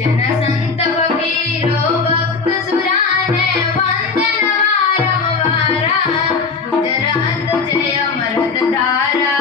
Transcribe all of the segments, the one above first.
जनसंत फकीरो भक्त सुराने वंदन वारंवारा गुजरात जय अमृत धारा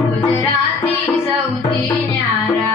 गुजराती सौथी न्यारा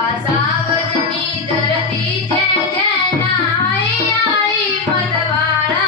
आसावजनी धरती जय जना हरियाळी मतवाळा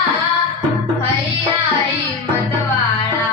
हरियाळी मतवाळा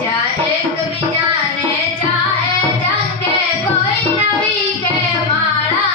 ज्या एक बीजाने जाए जंगे कोई नवी के माळा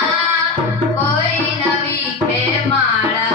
कोई नवी के माळा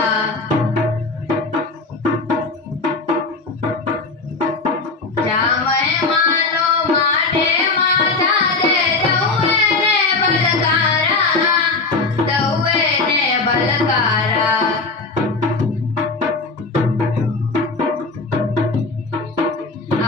ज्या मेहमानो माटे माझा दे दौवे ने बलकारा दौवे ने बलकारा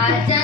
आजा